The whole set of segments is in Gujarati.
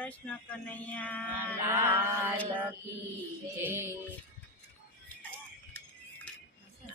કૃષ્ણ કનૈયા લાલ કી જય.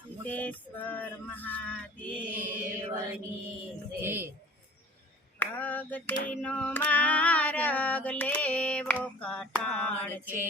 સિદ્ધેશ્વર મહાદેવની જય. ભક્તિનો માર્ગ લેવો કઠણ છે.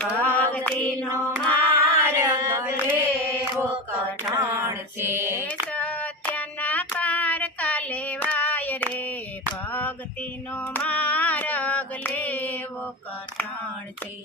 ભક્તિનો માર્ગ લેવો કઠણ છે. સત્યના પારકા લેવાય રે. ભક્તિનો માર્ગ લેવો કઠણ છે.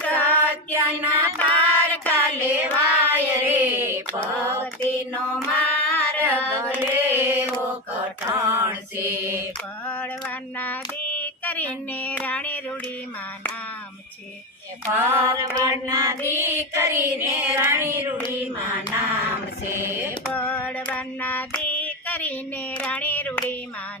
સત્યના પારકા લેવાય રે. ભક્તિનો માર્ગ લેવો કઠણ છે. પડવાના દીકરીને રાણી રૂડીમાં નામ છે. પરવરના દીકરીને રાણી રૂડીમાં નામ છે. પડવાના દીકરીને રાણી રૂડીમાં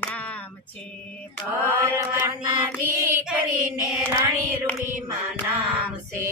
નામ છે. પરવરના દીકરીને રાણી રૂડીમાં નામ છે.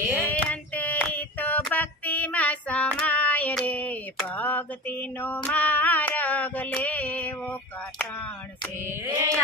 અંતે ઈ તો ભક્તિમાં સમાય રે. ભક્તિનો માર્ગ લેવો કઠણ છે.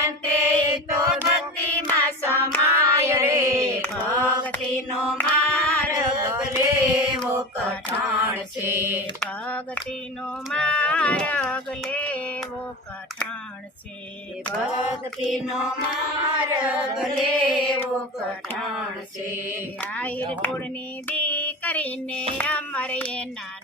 અંતે તો ભક્તિમાં સમાય રે. ભક્તિનો માર્ગ લેવો કઠણ છે. ભક્તિનો માર્ગ લેવો કઠણ છે. ભક્તિનો માર્ગ લેવો કઠણ છે. આહિર કુળની દીકરીને અમર એના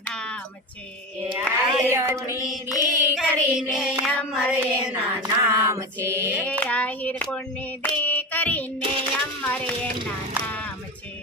નામ છે. આયરની દીકરીને અમર એના નામ છે. આહિર કુળની દીકરીને અમર એના નામ છે.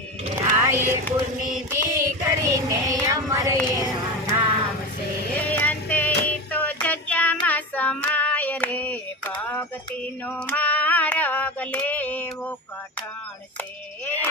આયરની દીકરીને અમર એના નામ છે. અંતે ઈ તો જગ્યામાં સમાય રે. ભક્તિનો માર્ગ લેવો કઠણ છે.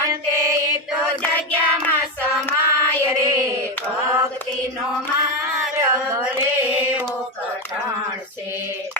અંતે તો જગ્યામાં સમાય રે. ભક્તિનો માર્ગ લેવો કઠણ છે.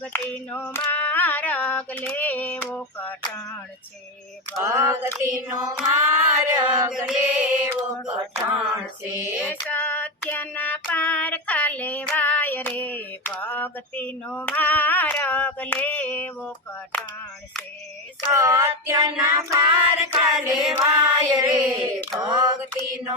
ભક્તિનો માર્ગ લેવો કઠણ છે. ભક્તિનો માર્ગ લેવો કઠણ છે. સત્યના પારખા લેવાય રે. ભક્તિનો માર્ગ લેવો કઠણ છે. સત્યના પારખા લેવાય રે. ભક્તિનો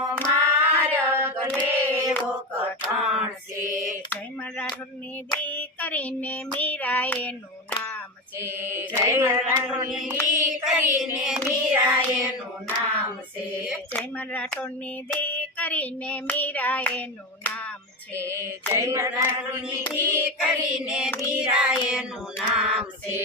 માર્ગ લેવો કઠણ છે. જય મરાઠોરની દીકરીને મીરા એનું નામ છે. જય મરાઠોની દીકરીને મીરા એનું નામ છે. જય મરાઠોરની દીકરીને મીરા એનું નામ છે. જય મરાઠોની દીકરીને મીરા એનું નામ છે.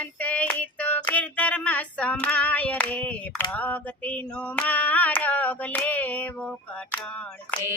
અંતે ઈ તો ગિરધરમાં સમાય રે. ભક્તિનો માર્ગ લેવો કઠણ છે.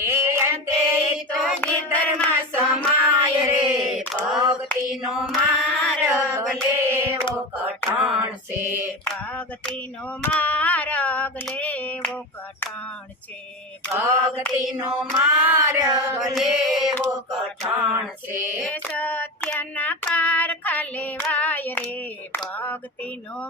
અંતે તો ગીતરમાં સમાય રે. ભક્તિનો માર્ગ લેવો કઠણ છે. ભક્તિનો માર્ગ લેવો કઠણ છે. ભક્તિનો માર્ગ લેવો કઠણ છે. સત્યના પારખા લેવાય રે. ભક્તિનો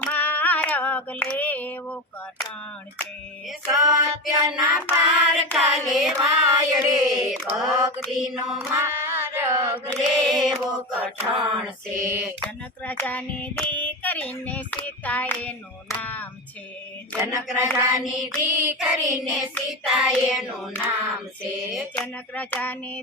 માર્ગ લેવો કઠણ છે. સત્યના પારખા લેવાય રે. ભક્તિનો માર્ગ લેવો કઠણ છે. જનક રાજાની દીકરીને સીતા એનું નામ છે. જનક રાજાની દીકરીને સીતા એનું નામ છે. જનક રાજાની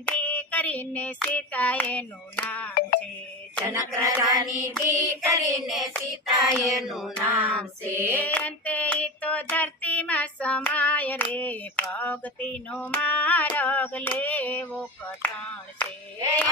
દીકરીને સીતા એનું નામ છે. જનક રાજાની દીકરીને સીતા એનું નામ છે. અંતે ઈ તો ધરતીમાં સમાય રે. ભક્તિનો માર્ગ લેવો કઠણ છે.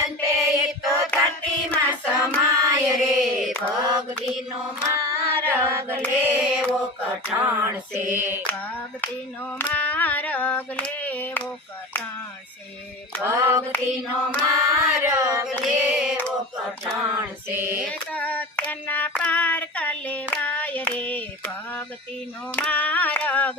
અંતે તો ધરતીમાં સમાય રે. ભક્તિનો માર્ગ લેવો કઠણ છે. ભક્તિનો માર્ગ લેવો કઠણ છે. ભક્તિનો માર્ગ લેવો કઠણ છે. સત્યના પારકા લેવાય રે. ભક્તિનો માર્ગ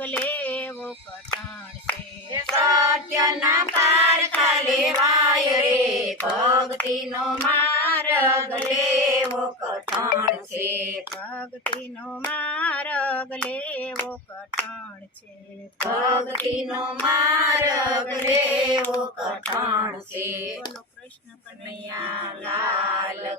લેવો કઠણ છે. સત્યના પારખા લેવાય રે. ભક્તિનો માર્ગ લેવો કઠણ છે. ભક્તિનો માર્ગ લેવો કઠણ છે. ભક્તિનો માર્ગ લેવો કઠણ છે. બોલો કૃષ્ણ કનૈયા લાલ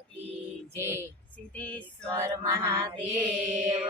કી જય. સિદ્ધેશ્વર ઈશ્વર મહાદેવ